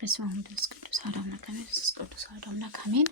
በስመ አብ ወወልድ ወመንፈስ ቅዱስ አሐዱ አምላክ አሜን። ኢየሱስ ቅዱስ አሐዱ አምላክ አሜን።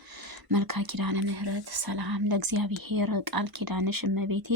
መልካ ኪዳነ ምሕረት ሰላም ለእግዚአብሔር ቃል ኪዳንሽ እመቤቴ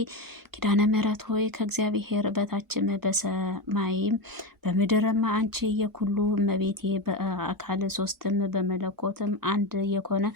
ኪዳነ ምሕረት ሆይ ከእግዚአብሔር በታችም በሰማይም በምድርም አንቺ የኩሉ እመቤቴ በአካል ሶስትም በመለኮትም አንድ የሆነ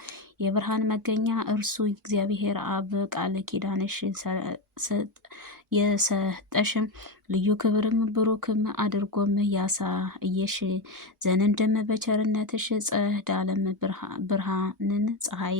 የብርሃን መገኛ እርሱ እግዚአብሔር አብ ቃል ኪዳንሽ የሰጠሽም ልዩ ክብርም ብሩክም አድርጎም ያሳየሽ ዘንድም በቸርነትሽ ጸዳለም ብርሃንን ፀሐይ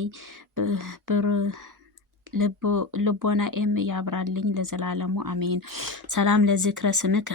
ልቦናኤም ያብራልኝ ለዘላለሙ አሜን። ሰላም ለዝክረ ስምከ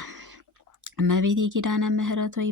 እመቤቴ ኪዳነ ምሕረት ሆይ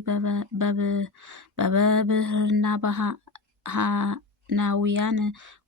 በብርና ናውያን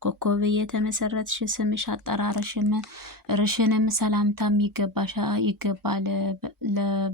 ኮከብ የተመሰረትሽ ስምሽ አጠራረሽም ርሽንም ሰላምታም ይገባል።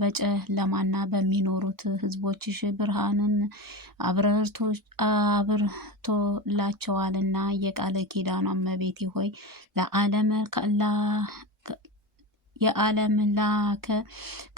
በጨለማና በሚኖሩት ሕዝቦችሽ ብርሃንን አብርቶላቸዋልና የቃል ኪዳኗ እመቤቴ ሆይ የዓለም ላከ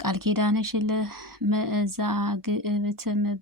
ቃል ኪዳንሽ ለመዛግብትም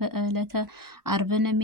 በዕለተ አርብንም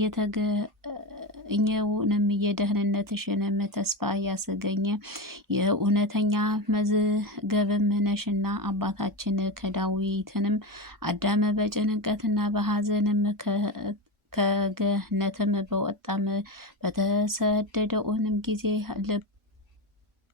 የተገኘውንም የደህንነትሽንም ተስፋ ያስገኘ የእውነተኛ መዝገብም ነሽና አባታችን ከዳዊትንም አዳም በጭንቀትና በሐዘንም ከገነትም በወጣም በተሰደደውንም ጊዜ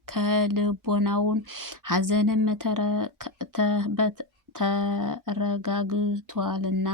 ከልቦናውን ሐዘንም ተረጋግቷልና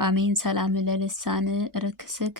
አሜን። ሰላም ለልሳን ርክስክ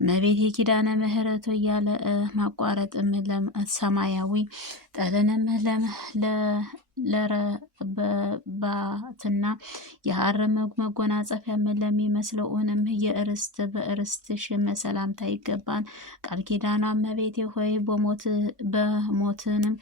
እመቤቴ ኪዳነ ምሕረት ያለ ማቋረጥም ሰማያዊ ጠልንም ለረበባትና የሐር መጎናጸፊያም ለሚመስለውንም የእርስት በእርስትሽ ሰላምታ ይገባን። ቃል ኪዳኗ እመቤቴ ሆይ በሞትንም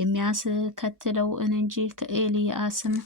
የሚያስከትለውን እንጂ ከኤልያስም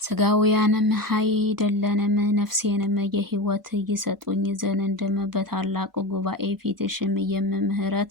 ስጋውያንም አይደለንም። ነፍሴንም የሕይወት ይሰጡኝ ዘንድም በታላቅ ጉባኤ ፊትሽም የምህረት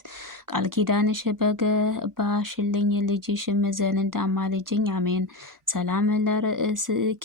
ቃል ኪዳንሽ በገባሽልኝ ልጅሽም ዘንድ አማልጅኝ አሜን። ሰላም ለርእስኪ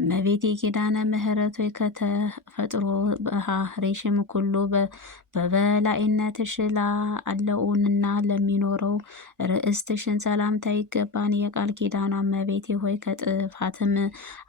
እመቤቴ ኪዳነ ምሕረት ሆይ ከተፈጥሮ ባህሪሽም ኩሉ በበላይነትሽ ላለውንና ለሚኖረው ርእስትሽን ሰላምታ ይገባን። የቃል ኪዳኗ እመቤቴ ሆይ ከጥፋትም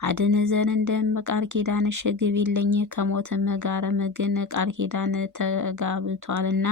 አድን ዘንድም ቃል ኪዳንሽ ግቢልኝ። ከሞትም ጋርም ግን ቃል ኪዳን ተጋብቷልና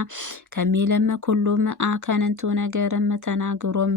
ከሚልም ሁሉም ከንቱ ነገርም ተናግሮም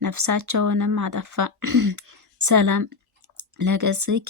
ነፍሳቸውንም አጠፋ። ሰላም ለገጽኪ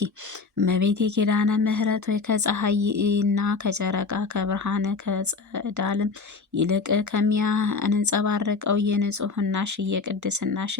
እመቤቴ ኪዳነ ምሕረት ሆይ ከፀሐይና ከጨረቃ ከብርሃን ከጸዳልም ይልቅ ከሚያንጸባርቀው የንጹህናሽ የቅድስናሽ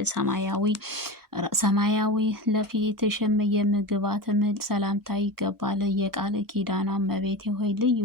ሰማያዊ ለፊትሽም የምግባትም ሰላምታ ይገባል። የቃል ኪዳኗ እመቤቴ ሆይ ልዩ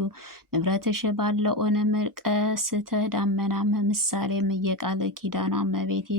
ንብረትሽ ባለውንም ቀስተ ደመናም ምሳሌም የቃል ኪዳኗ እመቤቴ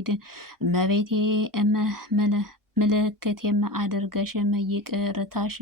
ምልክቴም አድርገሽም ይቅርታሽ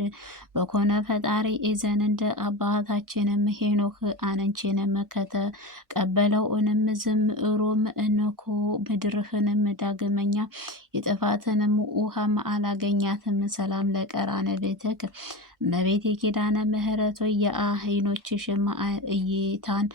በኮነ ፈጣሪ ዘንድ አባታችንም ሄኖክ አንቺንም ከተቀበለውንም ዝምዕሩም እንኮ ምድርህንም ዳግመኛ የጥፋትንም ውሃም አላገኛትም። ሰላም ለቀራንብትክ እመቤቴ ኪዳነ ምሕረት የዓይኖችሽም እይታን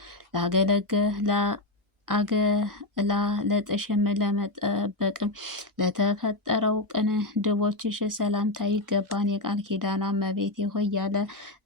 ለጥሽም ለመጠበቅም ለተፈጠረው ቅንድቦችሽ ሰላምታ ይገባን። የቃል ኪዳኗ እመቤቴ ሆይ ያለ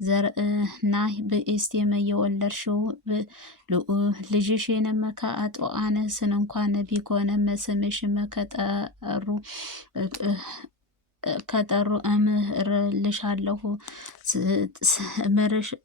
ዘርና ብእስቴም የወለድሽው ልጅሽንም ከአጦአን ስንኳን ቢኮንም ስምሽም ከጠሩ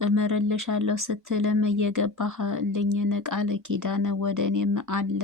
እምርልሻለሁ ስትልም የገባህልኝን ቃል ኪዳን ወደ እኔም አለ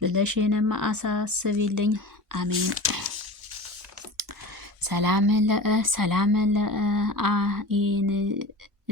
ብለሽንም አሳስቢልኝ አሜን። ሰላም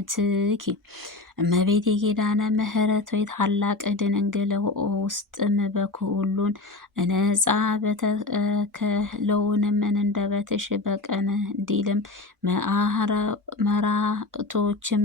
ትኪ እመቤቴ ኪዳነ ምሕረት ሆይ ታላቅ ድንግል ውስጥም በኩሉን ነጻ በተከለውንም እንደበትሽ በቀን እንዲልም መራቶችም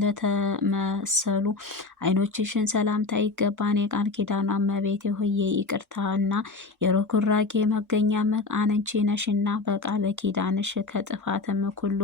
ለተመሰሉ አይኖችሽን ሰላምታ ይገባን። የቃል ኪዳኗ እመቤቴ ሆይ ይቅርታና የርኩራጌ መገኛ አንቺ ነሽና በቃለ ኪዳንሽ ከጥፋትም ሁሉ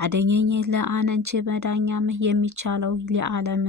አደኘኝ። ለአንቺ መዳኛም የሚቻለው ለዓለም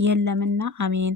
የለምና አሜን።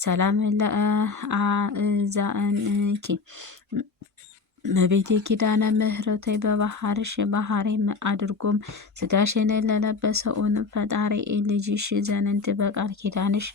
ሰላም ለአእዛንኪ እመቤቴ ኪዳነ ምሕረት በባህርሽ ባህሬም አድርጎም ስጋሽን ለለበሰውን ፈጣሪ ልጅሽ ዘንድ በቃል ኪዳንሽ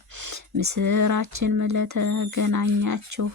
ምስራችን ለተገናኛችሁ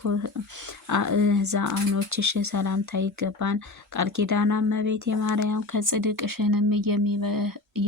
አእዛኖችሽ ሰላምታ ይገባን። ቃል ኪዳኗ እመቤቴ ማርያም ከጽድቅሽንም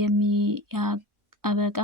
የሚያበቃ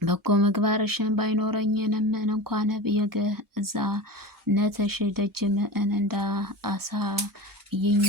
በጎ ምግባርሽን ባይኖረኝንም እንኳን የገዛነትሽ ደጅም እንዳሳየኝ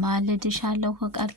ማልድሻለሁ። ቃል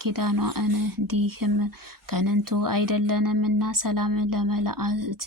ኪዳኗ እንዲህም ከንቱ አይደለንምና ሰላም ለመላእክት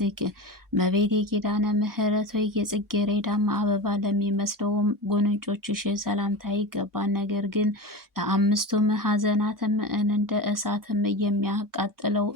እመቤቴ ኪዳነ ምሕረት ሆይ የጽጌረዳማ አበባ ለሚመስለው ጉንጮችሽ ሰላምታ ይገባል። ነገር ግን ለአምስቱም ሐዘናትም እንደ እሳትም የሚያቃጥለው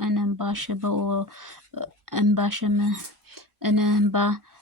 እንባ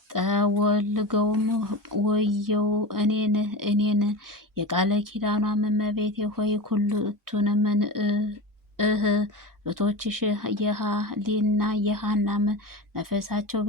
ጠወልገውም ወየው እኔን የቃለ ኪዳኗም እመቤቴ ሆይ ኩልቱንም እህቶችሽ የሃሊና የሃናም ነፍሳቸው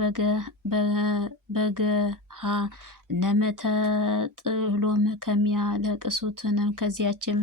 በገሃነም ተጥሎም ከሚያለቅሱትን ከዚያችም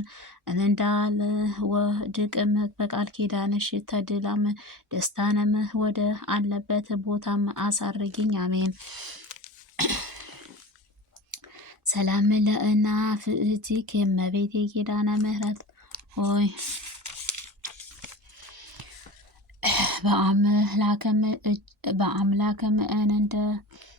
እንዳልወድቅም በቃል ኪዳንሽ ተድላም ደስታንም ወደ አለበት ቦታም አሳርጊኝ አሜን። ሰላም ለእናፍእቲክ እመቤቴ ኪዳነ ምሕረት ሆይ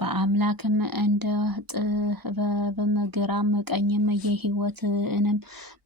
በአምላክም እንደ ጥበብም ግራም ቀኝም የሕይወትንም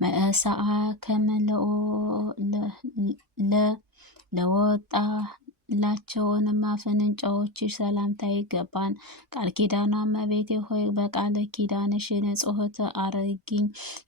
መሳአ ለወጣላቸውንም አፍንጫዎችሽ ሰላምታ ይገባን። ቃል ኪዳኗ እመቤቴ ሆይ በቃል ኪዳንሽ ንጹሕት አርጊኝ፣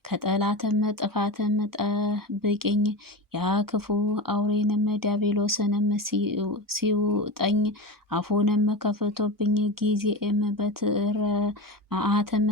ከጠላትም ጥፋትም ጠብቂኝ። ያ ክፉ አውሬንም ዲያብሎስንም ሲውጠኝ አፉንም ከፍቶብኝ ጊዜም በትረ መዓትም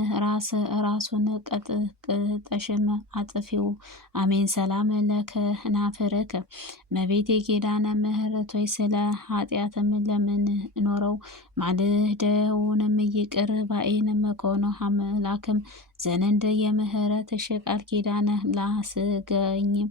ራሱን ቀጥቅጠሽም አጥፊው አሜን። ሰላም ለከናፍርክ እመቤቴ ኪዳነ ምሕረት ሆይ ስለ ኃጢአትም ለምን ኖረው ማልደውንም ይቅር ባይንም ከሆነ አምላክም ዘንድ የምህረትሽ ቃል ኪዳን ላስገኝም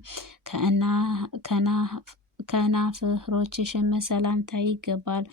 ከናፍሮችሽም ሰላምታ ይገባል።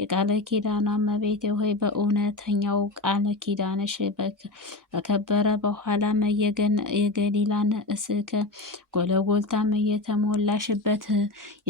የቃለ ኪዳኗ እመቤቴ ሆይ በእውነተኛው ቃል ኪዳንሽ በከበረ በኋላም የገሊላን እስከ ጎለጎልታም የተሞላሽበት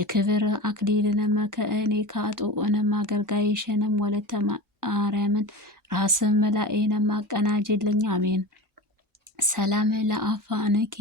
የክብር አክሊልንም ከእኔ ከአጡንም አገልጋይሽንም ወለተ ማርያምን ራስም ላኤንም አቀናጅልኝ አሜን። ሰላም ለአፋንኪ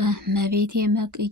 እመቤቴ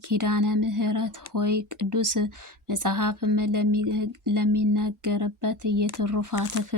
ኪዳነ ምሕረት ሆይ ቅዱስ መጽሐፍም ለሚነገርበት የትሩፋትህ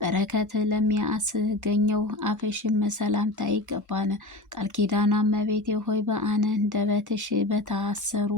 በረከት ለሚያስገኘው አፍሽም ሰላምታ ይገባል። ቃል ኪዳኗ እመቤቴ ሆይ በአንደበትሽ በታሰሩ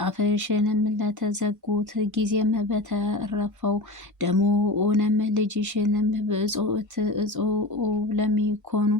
አፍሽንም ለተዘጉት ጊዜም በተረፈው ደሙንም ልጅሽንም ብፁዕ ለሚኮኑ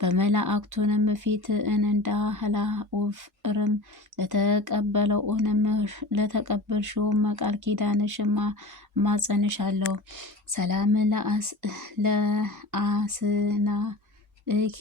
በመላእክቱንም ፊት እንዳህላውፍርም ለተቀበልሽውም ቃል ኪዳንሽማ ማጸንሻለሁ። ሰላም ለአስናእኪ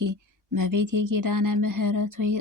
እመቤቴ ኪዳነ ምሕረት ሆይ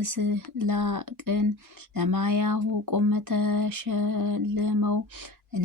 እስላቅን ለማያሁ ቁም ተሸልመው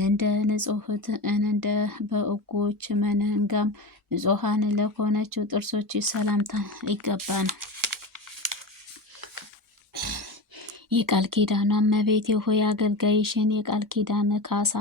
እንደ ንጹሕት እንደ በጎች መንጋም ንጹሐን ለሆነችው ጥርሶች ሰላምታ ይገባን። የቃል ኪዳኗ እመቤቴ ሆይ አገልጋይሽን የቃል ኪዳን ካሳ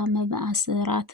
አስራት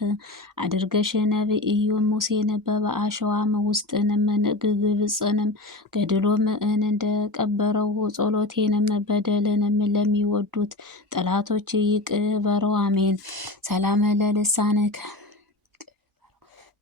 አድርገሽ ነቢዩ ሙሴን በአሸዋም ውስጥንም ግብፅንም ገድሎም እንደቀበረው ጸሎቴንም በደልንም ለሚወዱት ጠላቶች ይቅበረው። አሜን። ሰላም ለልሳንከ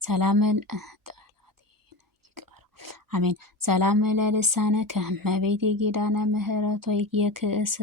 ሰላም አሜን። ሰላም ለልሳንከ እመቤቴ ኪዳነ ምሕረት ሆይ የክእስ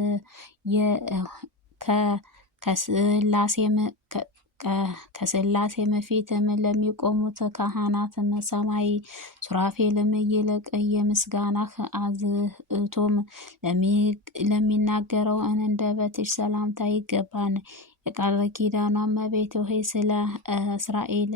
ከስላሴም ፊትም ለሚቆሙት ካህናትም ሰማይ ሱራፌልም ይልቅ የምስጋናህ አዝእቶም ለሚናገረው አንደበትሽ ሰላምታ ይገባን። የቃል ኪዳኗ እመቤት ሆይ ስለ እስራኤል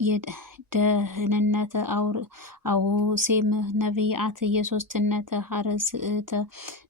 የደህንነት አውሴም ነቢያት የሶስትነት ሀርስት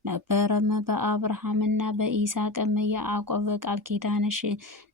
ነበረም በአብርሃምና በኢሳቅም የያዕቆብ ቃል ኪዳንሽ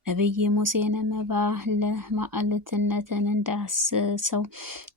ነቢይ ሙሴንም ባለ ማዕልትነትን እንዳስሰው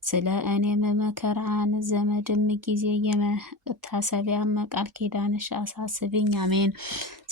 ስለ እኔም መከራን ዘመድም ጊዜ የመታሰቢያም ቃል ኪዳንሽ አሳስብኝ። አሜን።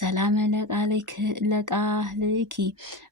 ሰላም ለቃልኪ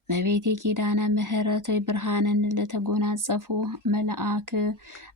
እመቤቴ ኪዳነ ምሕረት ብርሃንን ለተጎናጸፉ መልአክ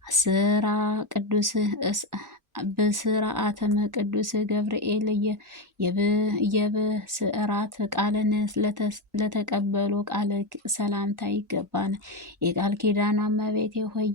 አስራ ቅዱስ በስርዓተም ቅዱስ ገብርኤል የብስራት ቃልን ለተቀበሉ ቃል ሰላምታ ይገባን። የቃል ኪዳኗ እመቤቴ ሆይ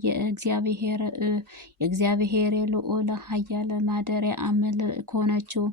የእግዚአብሔር ልዑል ኃያል ማደሪያ አምላክ ሆነችው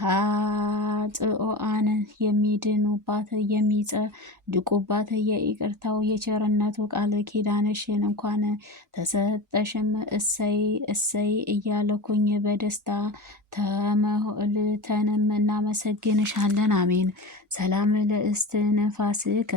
ኃጥአን የሚድኑባት የሚጸድቁባት የይቅርታው የቸርነቱ ቃል ኪዳንሽን እንኳን ተሰጠሽም እሰይ እሰይ እያልኩኝ በደስታ ተሞልተንም እናመሰግንሻለን። አሜን። ሰላም ለእስትንፋስከ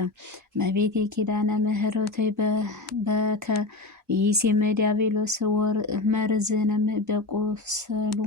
እመቤቴ ኪዳነ ምሕረት በከይሲም ዲያብሎስ መርዝንም በቆሰሉ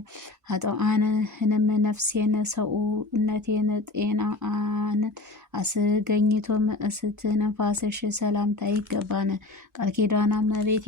ኃጥአንንም ነፍሴን ሰውነቴን ጤናን አስገኝቶም እስትንፋስሽ ሰላምታ ይገባን። ቃል ኪዳኗ እመቤቴ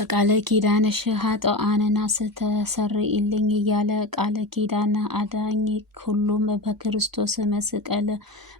በቃለ ኪዳንሽ ኃጥአንን አስተሰርይልኝ እያለ ቃለ ኪዳን አዳኝ ሁሉም በክርስቶስ መስቀል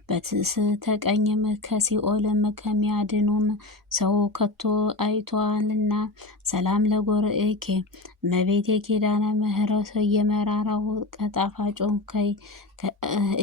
በስተቀኝም ከሲኦልም ከሚያድኑም ሰው ከቶ አይቷልና። ሰላም ለጎርኤኬ እመቤቴ ኪዳነ ምሕረት የመራራው ከጣፋጩ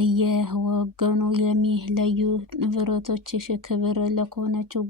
እየወገኑ የሚለዩ ንብረቶችሽ ክብር ለሆነችው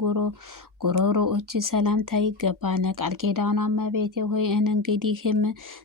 ጉሮሮዎች ሰላምታ ይገባን። ቃል ኪዳኗ እመቤቴ ሆይ እንግዲህም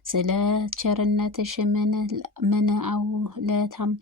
ስለ ቸርነትሽ ምን አውለታም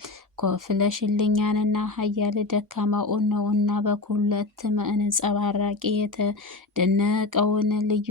ኮፍለሽልኛልና ኃያል ደካማውን ነውና በኩለት መንጸባራቂ የተደነቀውን ልዩ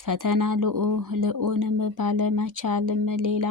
ፈተና ልዑንም ባለመቻልም ሌላ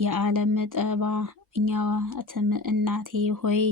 የዓለም ጠባኛዋትም እናቴ ሆይ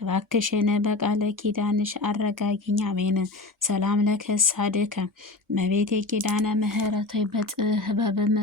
እባክሽን በቃለ ኪዳንሽ አረጋጊኝ። አሜን። ሰላም ለከሳድከ እመቤቴ ኪዳነ ምሕረት በጥበብም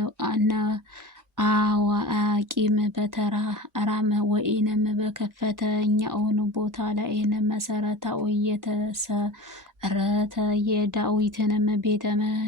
አዋቂም በተራራም ወይንም በከፍተኛውን ቦታ ላይን መሰረታዊ የተሰረተ የዳዊትንም ቤተ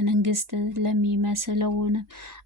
መንግስት ለሚመስለውን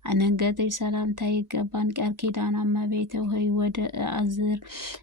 አንገትሽ ሰላምታ ይገባን። ቃል ኪዳኗ እመቤቴ ሆይ ወደ አዝር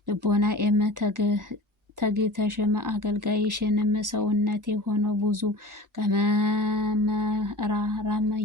ልቦና ተግተሽም አገልጋይሽንም ሰውነት የሆነ ብዙ ከመመራራም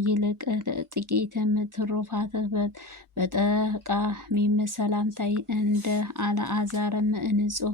ይልቅ ጥቂትም ትሩፋት በጠቃሚም ሰላምታ እንደ አልዓዛርም ንጹሕ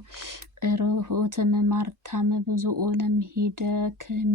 ርኅሩትም ማርታም ብዙኡንም ሂደክሚ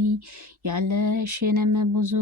ያለሽንም ብዙ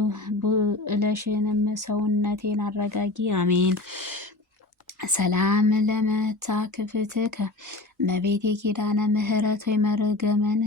ብለሽንም ሰውነቴን አረጋጊ። አሜን። ሰላም ለመታክፍትከ እመቤቴ ኪዳነ ምሕረት መርገመን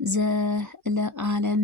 ለዘለዓለም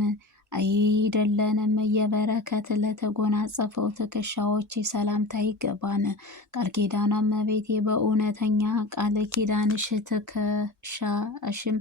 አይደለንም የበረከት ለተጎናጸፈው ትከሻዎች ሰላምታ ይገባን። ቃል ኪዳኗ እመቤቴ በእውነተኛ ቃል ኪዳንሽ ትከሻሽም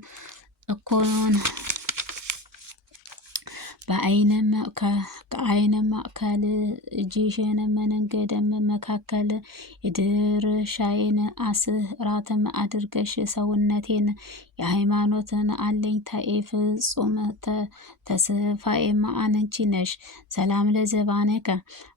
እኮን ከአይን ማዕከል እጅሽን መንገድም መካከል የድርሻዬን አስራትም አድርገሽ ሰውነቴን የሃይማኖትን አለኝታዬ ፍጹም ተስፋዬም አንቺ ነሽ። ሰላም ለዘባነከ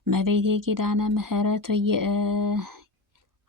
እመቤቴ ኪዳነ ምሕረት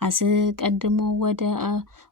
አስቀድሞ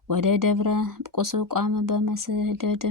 ወደ ደብረ ቁስቋም በመስደድ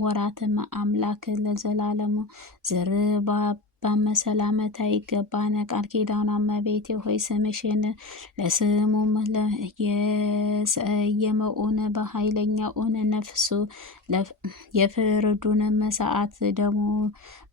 ወራትም አምላክ ለዘላለሙ ዝርባባም ሰላምታ ይገባን። ቃል ኪዳኗ እመቤቴ ሆይ ስምሽን ለስሙም የሰየመውን በኃይለኛውን ነፍሱ የፍርዱንም ሰዓት ደሙ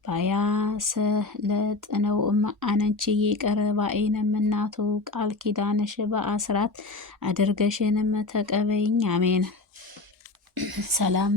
ባያሰለጥነው አንቺ ይቅር ባይንም እናቱ ቃል ኪዳንሽ በአስራት አድርገሽንም ተቀበይኝ። አሜን። ሰላም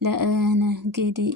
ለእንግዲህ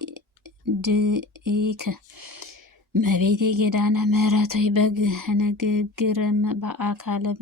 እመቤቴ ኪዳነ ምሕረት በንግግርም በአካልም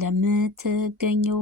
ለምትገኘው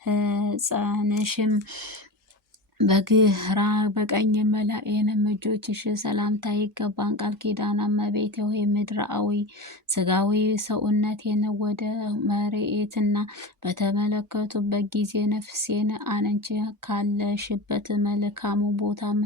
በሕፃንሽም በግራ በቀኝ መላኤንም እጆችሽ ሰላምታ ይገባን። ቃል ኪዳን እመቤቴ ሆይ ምድራዊ ስጋዊ ሰውነቴን ወደ መሬትና በተመለከቱበት ጊዜ ነፍሴን አንቺ ካለሽበት መልካሙ ቦታም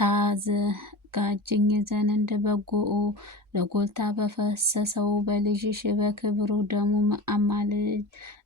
ታዘጋጅኝ ዘንድ በጎኦ ለጎልታ በፈሰሰው በልጅሽ በክብሩ ደሙ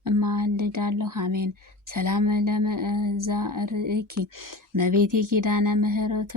እማልዳለሁ። አሜን። ሰላም ለመዛርኢኪ እመቤቴ ኪዳነ ምሕረት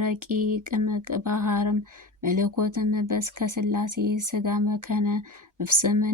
ረቂቅም ባህርም መለኮትም በስከ ስላሴ ስጋ መከነ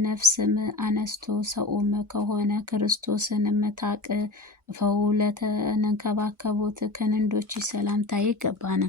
ነፍስም አነስቶ ሰውም ከሆነ ክርስቶስንም ታቅፈው ለተንከባከቡት ክንዶች ሰላምታ ይገባን።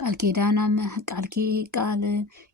ቃል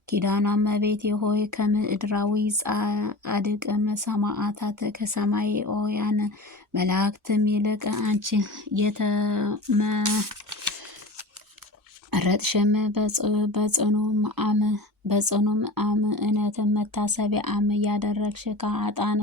ኪዳኗ እመቤቴ ሆይ ከምድራዊ ጻድቅም ሰማዕታት ከሰማያውያን መላእክትም ይልቅ አንቺ የተመረጥሽም በጽኑም እምነትም መታሰቢያ ያደረግሽ ከኃጥአን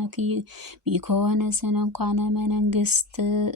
ቢኮንስን እንኳን መንግስት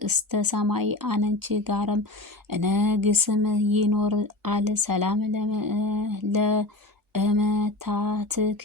እስተ ሰማይ አንቺ ጋርም ነግስም ይኖር አለ። ሰላም ለእመታትኪ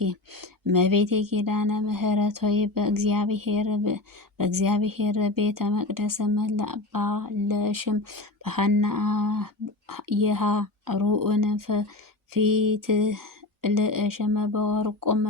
እመቤቴ ኪዳነ ምሕረት ሆይ በእግዚአብሔር ቤተ መቅደስም ባለሽም በሐና የሃሩንን ፊት ልእሽም በወርቁም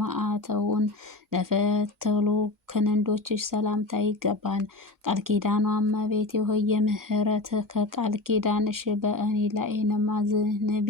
ማዕተቡን ለፈተሉ ክንዶችሽ ሰላምታ ይገባን። ቃል ኪዳኗ እመቤቴ ሆይ የምህረት ከቃል ኪዳንሽ በእኔ ላይንም አዝንቢ።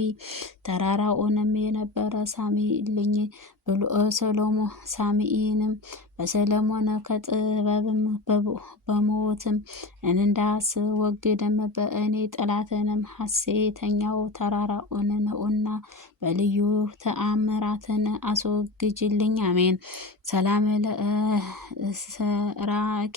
ተራራውንም የነበረ ሳሚልኝ ብሎ ሳሚኢንም በሰለሞን ከጥበብም በሞትም እንዳስወግድም በእኔ ጠላትንም ሐሴተኛው ተራራውን ነውና በልዩ ተአምራትን አስወግጅልኝ። አሜን። ሰላም ለእስራኪ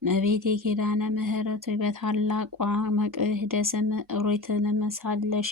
እመቤቴ ኪዳነ ምሕረት በታላቋ መቅደስም ኦሪትንም ሳለሽ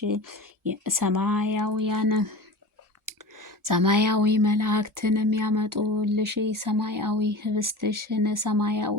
ሰማያዊ መላእክትንም ያመጡልሽ ሰማያዊ ህብስትሽን ሰማያዊ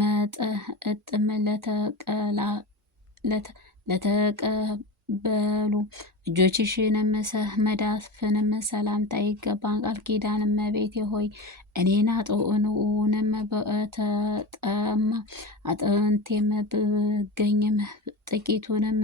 መጠጥም ለተቀበሉ እጆችሽንም መዳፍንም ሰላምታ ይገባን። ቃል ኪዳን እመቤቴ ሆይ እኔን አጥኡንም በተጠማ አጥንቴም ብገኝም ጥቂቱንም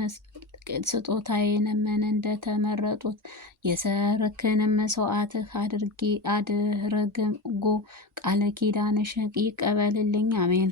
ስጦታዬንም እንደተመረጡት የሰርክንም መስዋዕትህ አድርጎ ቃል ኪዳንሽ ይቀበልልኝ። አሜን።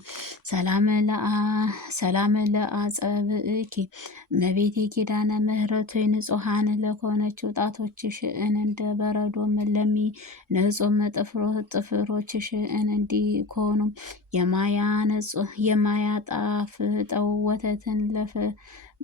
ሰላም ለአጸብእኪ እመቤቴ ኪዳነ ምሕረት ንጹሐን ለሆነችው ጣቶችሽ እንደ በረዶም ለሚነጹም ጥፍሮችሽ እንዲሆኑ የማያጣፍጠው ወተትን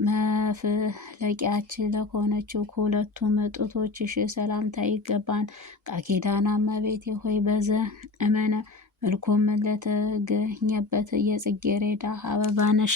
መፍለቂያች ለሆነችው ከሁለቱም ጡቶችሽ ሰላምታ ይገባን። ቃል ኪዳኗ እመቤቴ ሆይ በዘመነ መልኩም ለተገኘበት የጽጌረዳ አበባ ነሽ።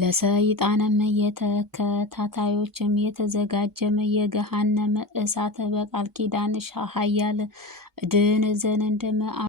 ለሰይጣንም የተከታታዮችም የተዘጋጀም የገሃነመ እሳት በቃል ኪዳንሽ ኃያል ድን ዘንድ